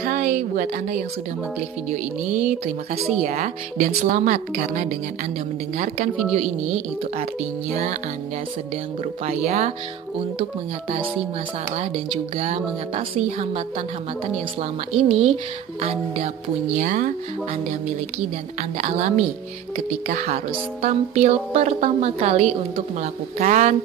Hai, buat Anda yang sudah mengklik video ini, terima kasih ya. Dan selamat karena dengan Anda mendengarkan video ini, itu artinya Anda sedang berupaya untuk mengatasi masalah dan juga mengatasi hambatan-hambatan yang selama ini Anda punya, Anda miliki dan Anda alami ketika harus tampil pertama kali untuk melakukan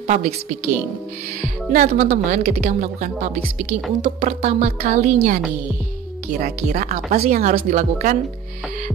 public speaking. Nah teman-teman, ketika melakukan public speaking untuk pertama kalinya nih, kira-kira apa sih yang harus dilakukan?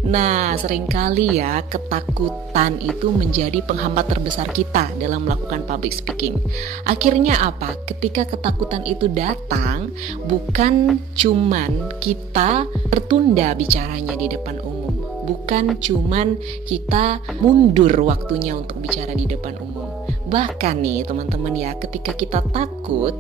Nah, seringkali ya ketakutan itu menjadi penghambat terbesar kita dalam melakukan public speaking. Akhirnya apa? Ketika ketakutan itu datang, bukan cuman kita tertunda bicaranya di depan umum, bukan cuman kita mundur waktunya untuk bicara di depan umum. Bahkan nih teman-teman ya, ketika kita takut,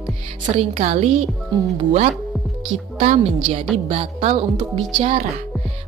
seringkali membuat kita menjadi batal untuk bicara,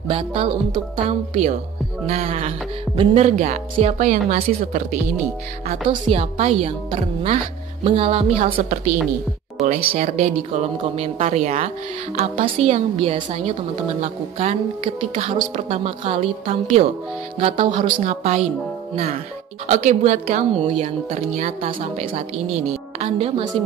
batal untuk tampil. Nah, bener gak? Siapa yang masih seperti ini? Atau siapa yang pernah mengalami hal seperti ini? Boleh share deh di kolom komentar ya. Apa sih yang biasanya teman-teman lakukan ketika harus pertama kali tampil? Gak tahu harus ngapain. Nah, oke, buat kamu yang ternyata sampai saat ini nih, Anda masih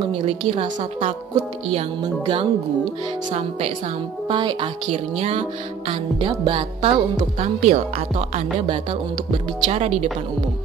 memiliki rasa takut yang mengganggu sampai akhirnya Anda batal untuk tampil atau Anda batal untuk berbicara di depan umum.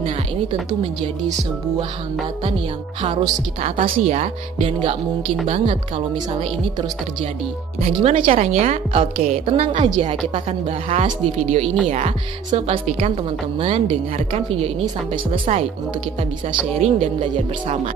Nah, ini tentu menjadi sebuah hambatan yang harus kita atasi ya. Dan gak mungkin banget kalau misalnya ini terus terjadi. Nah, gimana caranya? Oke, tenang aja, kita akan bahas di video ini ya. So, pastikan teman-teman dengarkan video ini sampai selesai untuk kita bisa sharing dan belajar bersama.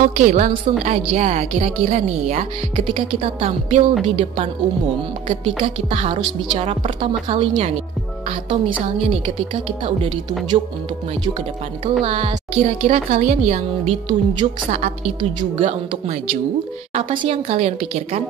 Oke, langsung aja. Kira-kira nih ya, ketika kita tampil di depan umum, ketika kita harus bicara pertama kalinya nih, atau misalnya nih ketika kita udah ditunjuk untuk maju ke depan kelas, kira-kira kalian yang ditunjuk saat itu juga untuk maju, apa sih yang kalian pikirkan?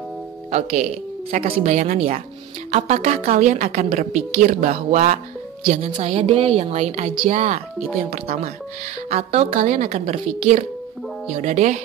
Oke, saya kasih bayangan ya. Apakah kalian akan berpikir bahwa jangan saya deh, yang lain aja? Itu yang pertama. Atau kalian akan berpikir, ya udah deh,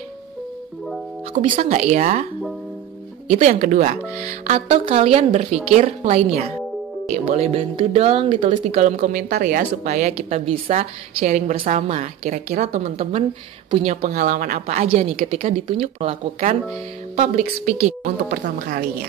aku bisa nggak ya? Itu yang kedua. Atau kalian berpikir lainnya? Boleh bantu dong ditulis di kolom komentar ya, supaya kita bisa sharing bersama. Kira-kira teman-teman punya pengalaman apa aja nih ketika ditunjuk melakukan public speaking untuk pertama kalinya?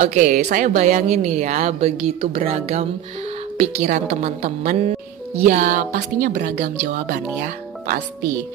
Oke, saya bayangin nih ya, begitu beragam pikiran teman-teman, ya pastinya beragam jawaban ya, pasti.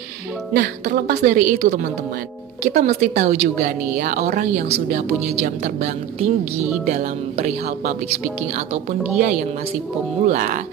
Nah, terlepas dari itu teman-teman, kita mesti tahu juga nih ya, orang yang sudah punya jam terbang tinggi dalam perihal public speaking ataupun dia yang masih pemula,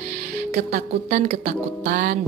ketakutan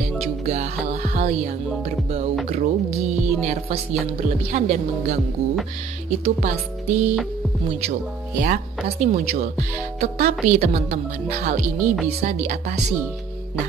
dan juga hal-hal yang berbau grogi, nervous yang berlebihan dan mengganggu itu pasti muncul ya, pasti muncul. Tetapi teman-teman, hal ini bisa diatasi. Nah,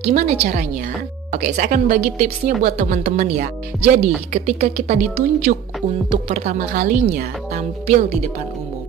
gimana caranya? Oke, saya akan bagi tipsnya buat teman-teman ya. Jadi, ketika kita ditunjuk untuk pertama kalinya tampil di depan umum,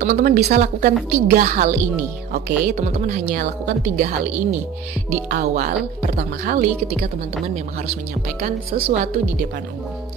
teman-teman bisa lakukan 3 hal ini. Oke, teman-teman hanya lakukan 3 hal ini di awal pertama kali ketika teman-teman memang harus menyampaikan sesuatu di depan umum.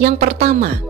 Yang pertama,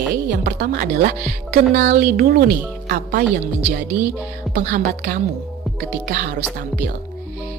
yang pertama adalah kenali dulu nih apa yang menjadi penghambat kamu ketika harus tampil.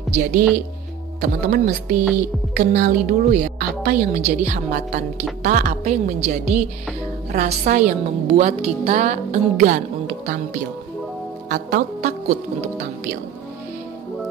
Jadi teman-teman mesti kenali dulu ya, apa yang menjadi hambatan kita, apa yang menjadi rasa yang membuat kita enggan untuk tampil atau takut untuk tampil.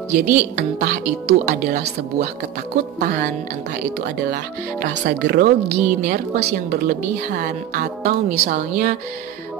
Jadi entah itu adalah sebuah ketakutan, entah itu adalah rasa grogi, nervous yang berlebihan, atau misalnya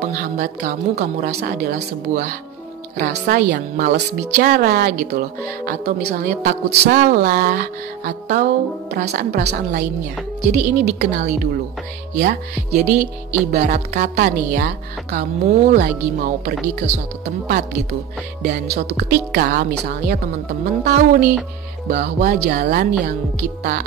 penghambat kamu rasa adalah sebuah rasa yang malas bicara gitu loh, atau misalnya takut salah, atau perasaan-perasaan lainnya. Jadi ini dikenali dulu ya. Jadi ibarat kata nih ya, kamu lagi mau pergi ke suatu tempat gitu, dan suatu ketika misalnya teman-teman tahu nih bahwa jalan yang kita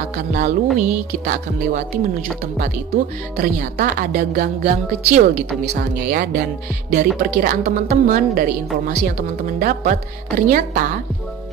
akan lalui, kita akan lewati menuju tempat itu ternyata ada gang-gang kecil gitu misalnya ya. Dan dari perkiraan teman-teman, dari informasi yang teman-teman dapat, ternyata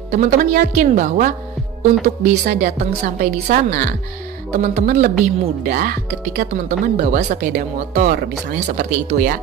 teman-teman yakin bahwa untuk bisa datang sampai di sana teman-teman lebih mudah ketika teman-teman bawa sepeda motor, misalnya seperti itu ya.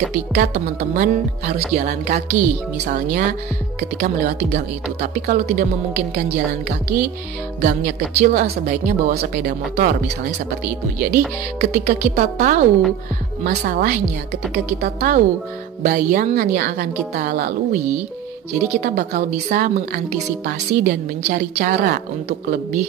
Ketika teman-teman harus jalan kaki, misalnya ketika melewati gang itu. Tapi kalau tidak memungkinkan jalan kaki, gangnya kecil, sebaiknya bawa sepeda motor, misalnya seperti itu. Jadi ketika kita tahu masalahnya, ketika kita tahu bayangan yang akan kita lalui, jadi kita bakal bisa mengantisipasi dan mencari cara untuk lebih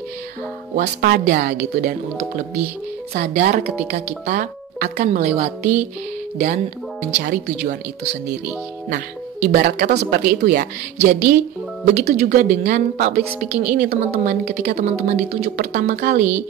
waspada gitu, dan untuk lebih sadar ketika kita akan melewati dan mencari tujuan itu sendiri. Nah, ibarat kata seperti itu ya. Jadi begitu juga dengan public speaking ini teman-teman. Ketika teman-teman ditunjuk pertama kali,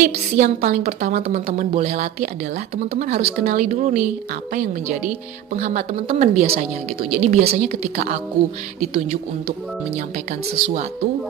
tips yang paling pertama teman-teman boleh latih adalah teman-teman harus kenali dulu nih apa yang menjadi penghambat teman-teman biasanya gitu. Jadi biasanya ketika aku ditunjuk untuk menyampaikan sesuatu,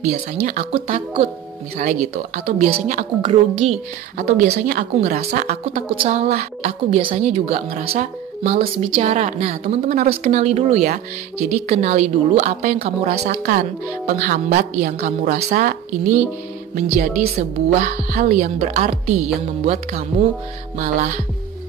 biasanya aku takut misalnya gitu, atau biasanya aku grogi, atau biasanya aku ngerasa aku takut salah, aku biasanya juga ngerasa males bicara. Nah, teman-teman harus kenali dulu ya. Jadi kenali dulu apa yang kamu rasakan, penghambat yang kamu rasa ini menjadi sebuah hal yang berarti, yang membuat kamu malah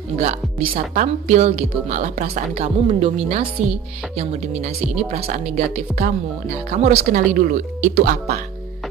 nggak bisa tampil gitu, malah perasaan kamu mendominasi. Yang mendominasi ini perasaan negatif kamu. Nah, kamu harus kenali dulu itu apa.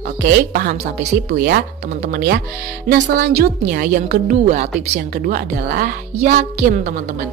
Oke, paham sampai situ ya teman-teman ya. Nah, selanjutnya yang kedua, tips yang kedua adalah yakin teman-teman.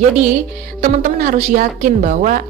Jadi teman-teman harus yakin bahwa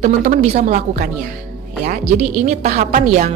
teman-teman bisa melakukannya ya. Jadi ini tahapan yang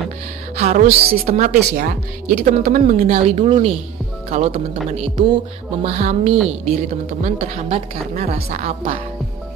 harus sistematis ya. Jadi teman-teman mengenali dulu nih, kalau teman-teman itu memahami diri teman-teman terhambat karena rasa apa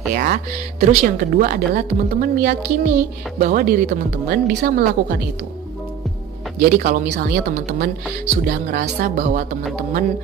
ya. Terus yang kedua adalah teman-teman meyakini bahwa diri teman-teman bisa melakukan itu. Jadi kalau misalnya teman-teman sudah ngerasa bahwa teman-teman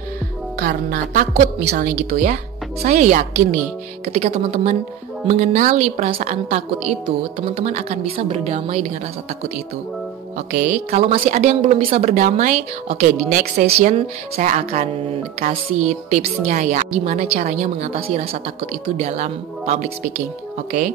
karena takut misalnya gitu ya, saya yakin nih ketika teman-teman mengenali perasaan takut itu, teman-teman akan bisa berdamai dengan rasa takut itu. Oke, kalau masih ada yang belum bisa berdamai, oke, di next session saya akan kasih tipsnya ya, gimana caranya mengatasi rasa takut itu dalam public speaking. Oke.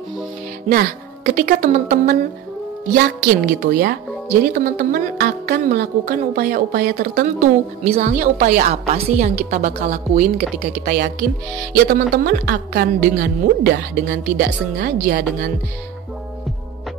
Nah, ketika teman-teman yakin gitu ya, jadi teman-teman akan melakukan upaya-upaya tertentu. Misalnya upaya apa sih yang kita bakal lakuin ketika kita yakin? Ya teman-teman akan dengan mudah, dengan tidak sengaja, dengan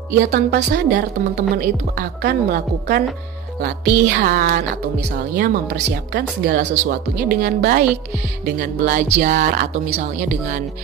ya tanpa sadar, teman-teman itu akan melakukan latihan atau misalnya mempersiapkan segala sesuatunya dengan baik, dengan belajar atau misalnya dengan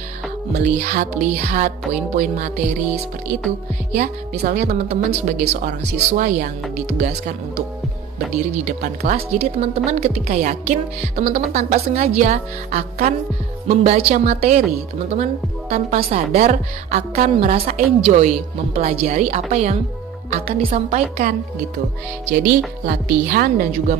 melihat-lihat poin-poin materi seperti itu ya. Misalnya teman-teman sebagai seorang siswa yang ditugaskan untuk berdiri di depan kelas, jadi teman-teman ketika yakin, teman-teman tanpa sengaja akan membaca materi, teman-teman tanpa sadar akan merasa enjoy mempelajari apa yang akan disampaikan gitu. Jadi latihan dan juga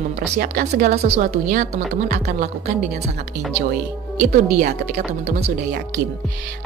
mempersiapkan segala sesuatunya teman-teman akan lakukan dengan sangat enjoy. Itu dia ketika teman-teman sudah yakin.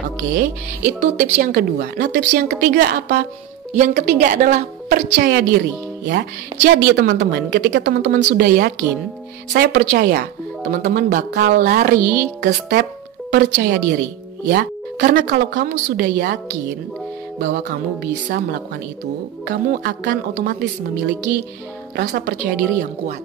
Oke, itu tips yang kedua. Nah, tips yang ketiga apa? Yang ketiga adalah percaya diri ya. Jadi teman-teman, ketika teman-teman sudah yakin, saya percaya teman-teman bakal lari ke step percaya diri ya. Karena kalau kamu sudah yakin bahwa kamu bisa melakukan itu, kamu akan otomatis memiliki rasa percaya diri yang kuat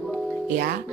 ya.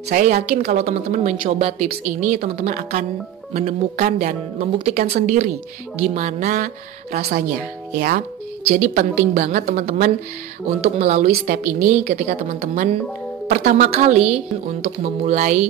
Saya yakin kalau teman-teman mencoba tips ini, teman-teman akan menemukan dan membuktikan sendiri gimana rasanya ya. Jadi penting banget teman-teman untuk melalui step ini ketika teman-teman pertama kali untuk memulai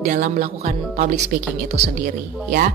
dalam melakukan public speaking itu sendiri ya.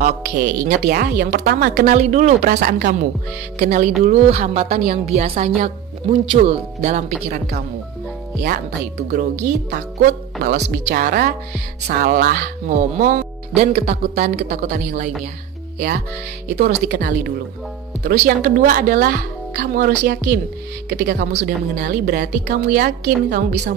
Oke, ingat ya, yang pertama kenali dulu perasaan kamu. Kenali dulu hambatan yang biasanya muncul dalam pikiran kamu. Ya, entah itu grogi, takut, malas bicara, salah ngomong, dan ketakutan-ketakutan yang lainnya. Ya, itu harus dikenali dulu. Terus yang kedua adalah kamu harus yakin. Ketika kamu sudah mengenali, berarti kamu yakin kamu bisa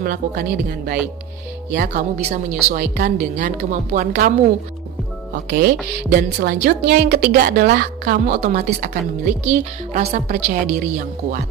melakukannya dengan baik. Ya, kamu bisa menyesuaikan dengan kemampuan kamu. Oke, dan selanjutnya yang ketiga adalah kamu otomatis akan memiliki rasa percaya diri yang kuat.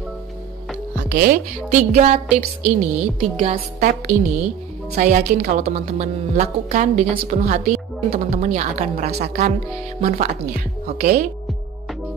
Oke, 3 tips ini, 3 step ini, saya yakin kalau teman-teman lakukan dengan sepenuh hati, teman-teman yang akan merasakan manfaatnya. Oke,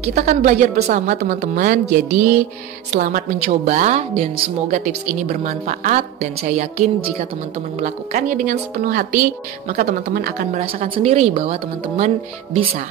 kita akan belajar bersama teman-teman. Jadi selamat mencoba dan semoga tips ini bermanfaat. Dan saya yakin jika teman-teman melakukannya dengan sepenuh hati, maka teman-teman akan merasakan sendiri bahwa teman-teman bisa.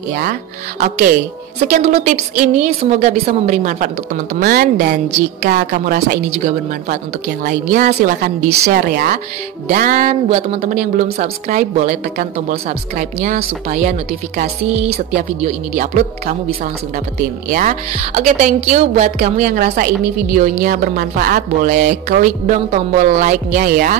Ya, oke. Sekian dulu tips ini, semoga bisa memberi manfaat untuk teman-teman. Dan jika kamu rasa ini juga bermanfaat untuk yang lainnya, silahkan di-share ya. Dan buat teman-teman yang belum subscribe, boleh tekan tombol subscribe-nya supaya notifikasi setiap video ini diupload kamu bisa langsung dapetin ya. Oke, thank you. Buat kamu yang ngerasa ini videonya bermanfaat, boleh klik dong tombol like-nya ya.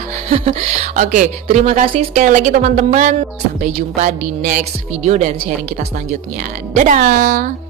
Oke, terima kasih sekali lagi teman-teman. Sampai jumpa di next video dan sharing kita selanjutnya. Dadah!